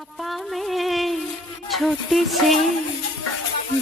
पापा मैं छोटी से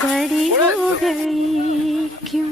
बड़ी हो गई क्यों।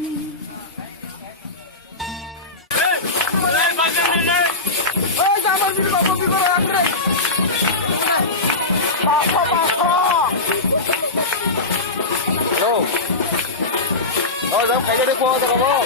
dám khay cái đấy qua tao có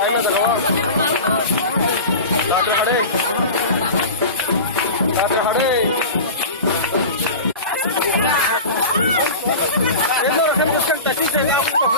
khay mà tao có đạt ra hade Hello, kan kan tadi saya aku kan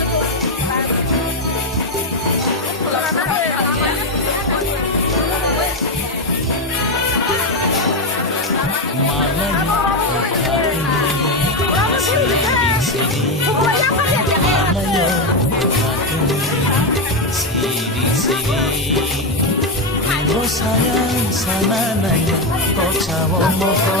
sayang sana naya kok cawo moko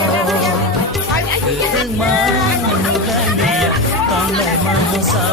Gedeng manu gania toleh mahasa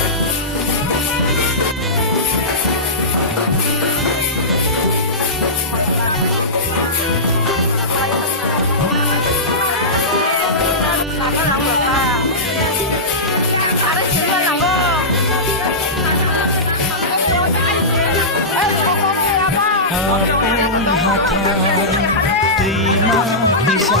terima bisa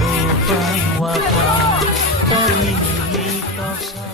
bukan wapa pemilik tosa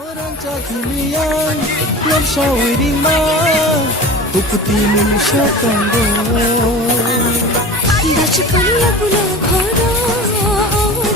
orang cakilian yang sawiding ma ukuti munsha tanggo dachikanla bulo khoro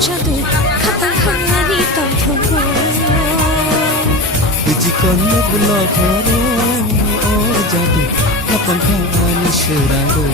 jadu khatang khani tangthongo dijikanla bulo khoro jadu khatang khani shurago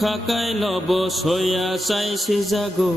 খাকাই লব soya চাইছে জাগো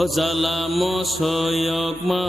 অজালা মছয়ক মা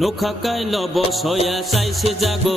নুখাকাই লব soya চাইছে জাগো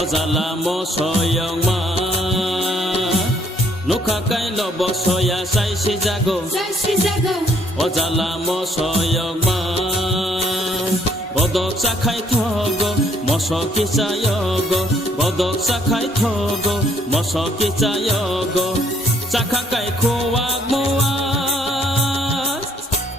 অজালা মসয়ং মা নুখাকাই লব soya চাইছে জাগো অজালা মসয়ং মা বদক চাখাই thug মসকি চায়গ বদক চাখাই thug মসকি চায়গ চাখাকাই খোৱাক মোৱা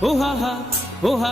হুহা হুহা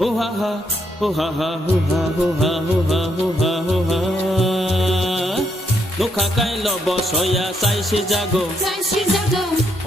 হুহা হুহা হুহা হুহা হুহা হুহা হুহা নুখাকাই লব সয়া চাইছে জাগো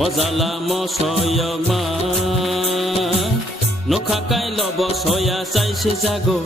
অজালা মসয়ং মা নুখাকাই লব সয়া চাইছে জাগো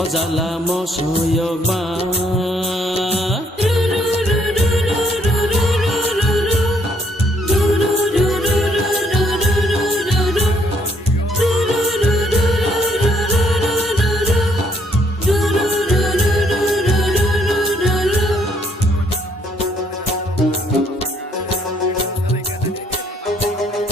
অজালা মসয়ং মা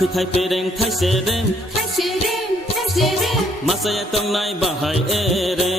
Mơ thay pereng thay serem Masaya tong nai bahai ere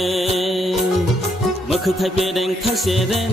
Mơ thay pereng thay serem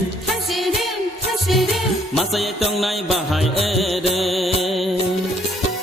Masaya tong nai bahai ere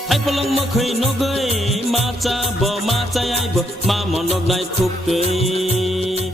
Hai polong mơ khơi no gơi Ma cha bo ma cha ai bo Ma mon nok nai khúc tươi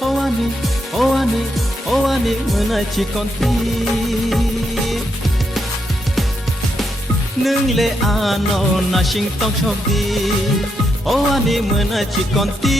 Oh ani Mơ chỉ còn tí nương lệ ano na sing tong chok di oh ani mena chi kon ti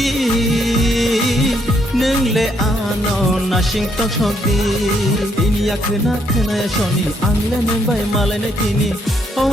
nương lệ ano na sing tong chok di ini ya khna ya shoni angle neng bai male ne tini oh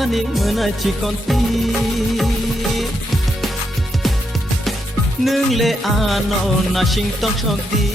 ani mena chi kon ti nương lệ ano na sing tong chok di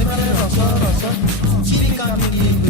Ebrare rasa, chiri kami